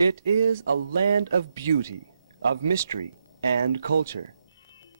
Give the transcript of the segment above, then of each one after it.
It is a land of beauty, of mystery, and culture.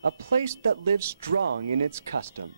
A place that lives strong in its customs.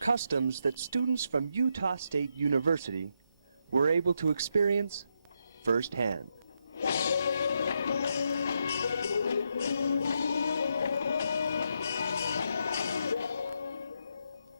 Customs that students from Utah State University were able to experience firsthand.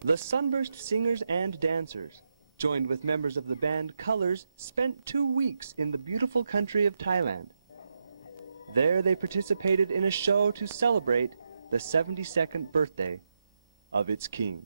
The Sunburst Singers and Dancers, joined with members of the band Colors, spent 2 weeks in the beautiful country of Thailand. There they participated in a show to celebrate the 72nd birthday of its king.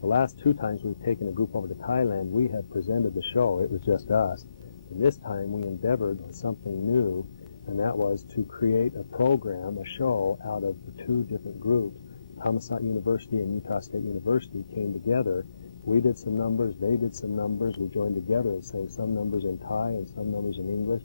The last 2 times we've taken a group over to Thailand, we have presented the show. It was just us. And this time we endeavored with something new, and that was to create a program, a show, out of the 2 different groups. Thammasad University and Utah State University came together. We did some numbers, they did some numbers. We joined together and sang some numbers in Thai and some numbers in English.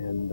And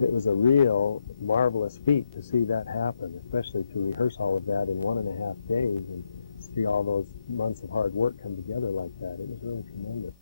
it was a real marvelous feat to see that happen, especially to rehearse all of that in 1.5 days and see all those months of hard work come together like that. It was really tremendous.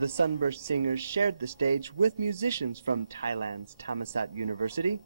The Sunburst Singers shared the stage with musicians from Thailand's Thammasad University,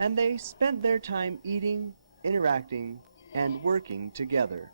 and they spent their time eating, interacting, and working together.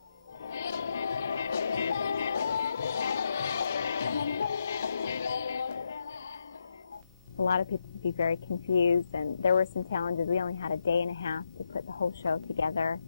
A lot of people would be very confused, and there were some challenges. We only had a day and a half to put the whole show together,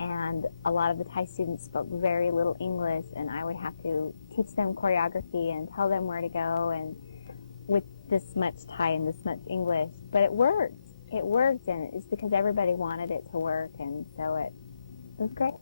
and a lot of the Thai students spoke very little English, and I would have to teach them choreography and tell them where to go, and with this much Thai and this much English. But it worked. It worked, and it's because everybody wanted it to work, and so it was great.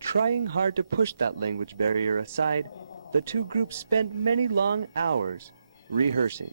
Trying hard to push that language barrier aside, the 2 groups spent many long hours rehearsing.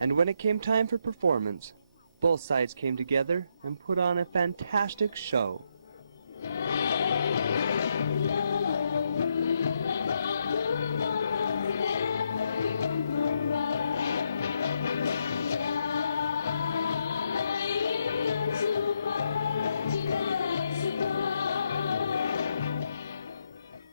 And when it came time for performance, both sides came together and put on a fantastic show.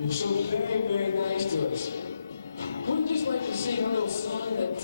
You're so very, very nice to us. We'd just like to sing a little song that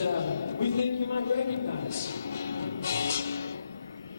we think you might recognize.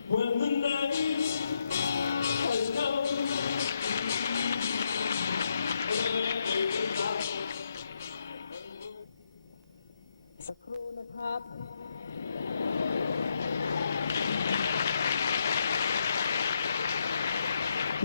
When the night has come,สักครู่นะครับ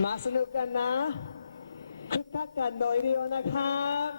มาสนุกกันนะคึกคักกันหน่อยเดียวนะครับ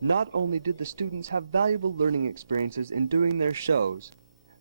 Not only did the students have valuable learning experiences in doing their shows,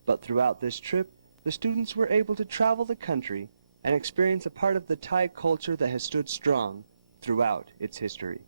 but throughout this trip, the students were able to travel the country and experience a part of the Thai culture that has stood strong throughout its history.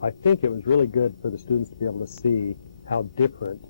I think it was really good for the students to be able to see how different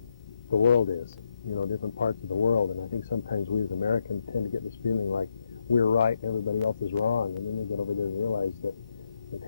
the world is, you know, different parts of the world. And I think sometimes we as Americans tend to get this feeling like we're right and everybody else is wrong. And then they get over there and realize that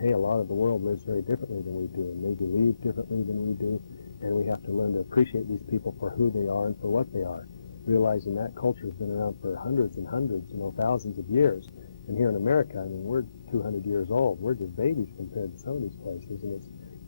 hey, a lot of the world lives very differently than we do, and they believe differently than we do, and we have to learn to appreciate these people for who they are and for what they are, realizing that culture has been around for hundreds and hundreds, you know, thousands of years. And here in America, I mean, we're 200 years old. We're just babies compared to some of these places, and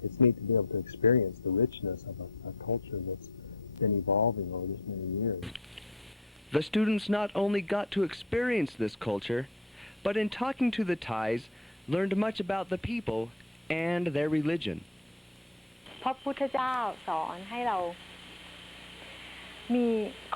it's neat to be able to experience the richness of a culture that's been evolving over this many years. The students not only got to experience this culture, but in talking to the Thais, learned much about the people and their religion. พระพุทธเจ้าสอนให้เรามี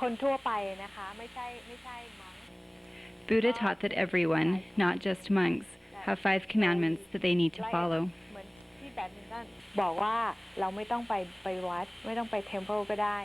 คนทั่วไปนะคะไม่ใช่มัง Buddha taught that everyone, not just monks, have 5 commandments that they need to follow. เหมือนที่แบดมินตันบอกว่าเราไม่ต้องไปวัดไม่ต้องไปเทมเพิลก็ได้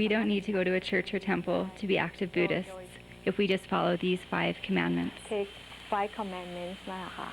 We don't need to go to a church or temple to be active Buddhists if we just follow these 5 commandments. Take 5 commandments มาค่ะ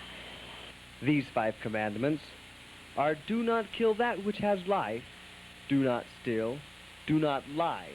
These 5 commandments are do not kill that which has life, do not steal, do not lie,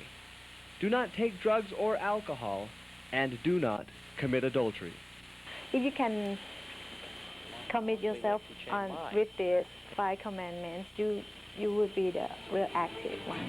do not take drugs or alcohol, and do not commit adultery. If you can commit yourself on with these 5 commandments, you would be the real active one.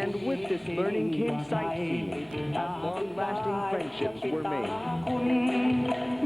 And with this learning came sightseeing, as long-lasting friendships were made.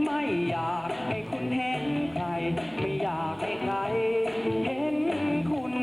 ไม่อยากให้คุณเห็นใครไม่อยากให้ใครเห็นคุณ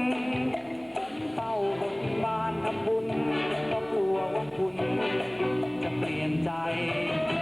เฝ้าบนบานทำบุญก็กลัวว่าคุณจะเปลี่ยนใจ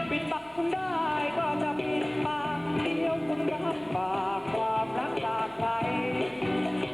ปิดปากคุณได้ก็จะปิดปากเดี๋ยวคุณรับปากความรักจากใคร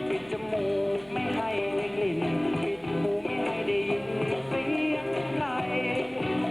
ปิดจมูกไม่ให้ได้กลิ่นปิดหูไม่ให้ได้ยินเสียงใคร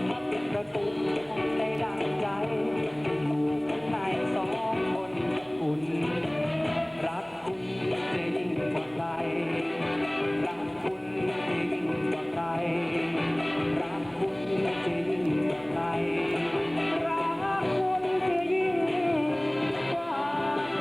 ถ้าปิดประตูให้ได้ดังใจอยู่ข้างใน2 คนคุณรักคุณจะยิ่งกว่าใครรักคุณจะยิ่งกว่าใครรักคุณจะยิ่งกว่าใครรักคุณจะยิ่งกว่าใคร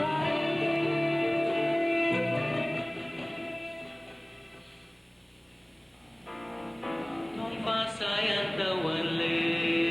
ท้องฟ้าสายอันตะวันเลื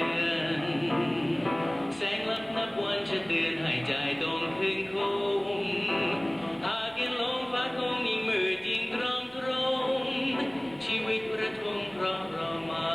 อนแสงลับนับวันจะเตือนให้ใจต้องคืนคงหากยังลงฟ้าคงยิ่งมืดยิ่งตรองตรงชีวิตระทมเพราะรอมา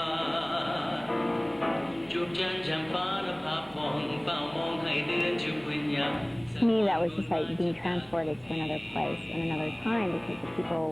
จูบจันทร์จำฟ้าและภาพผ่องเฝ้ามองให้เดือนจุบวิญญาณ To me, that was just like being transported to another place and another time because the people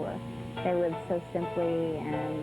they lived so simply and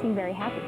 seemed very happy.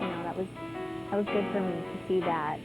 You know, that was good for me to see that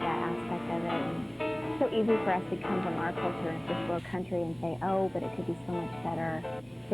aspect of it. And it's so easy for us to come from our culture in a first world country and say, oh, but it could be so much better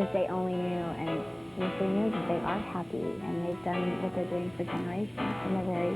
if they only knew. And the thing is that they are happy and they've done what they're doing for generations and they're very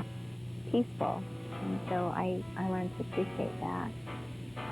peaceful. And so I learned to appreciate that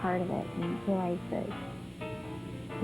part of it and realize that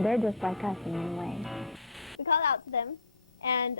they're just like us in many ways. We called out to them and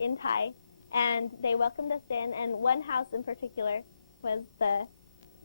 in Thai, and they welcomed us in, and one house in particular was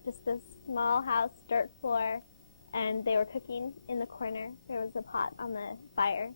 just this small house, dirt floor, and they were cooking in the corner. There was a pot on the fire,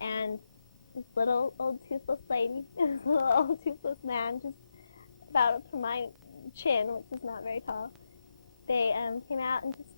and this little old toothless lady and this little old toothless man, just about up to my chin, which is not very tall, they came out and just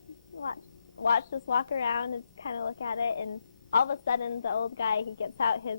watched us walk around and just kind of look at it, and all of a sudden the old guy, he gets out his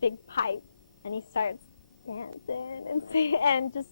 big pipe and he starts dancing and just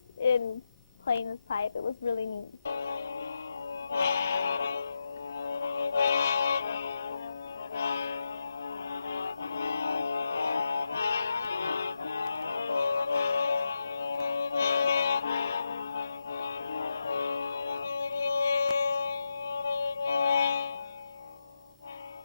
playing his pipe. It was really neat.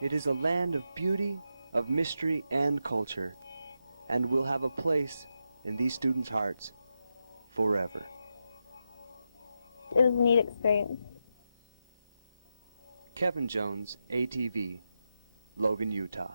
It is a land of beauty, of mystery and culture, and will have a place in these students' hearts forever. It was a neat experience. Kevin Jones, ATV, Logan, Utah.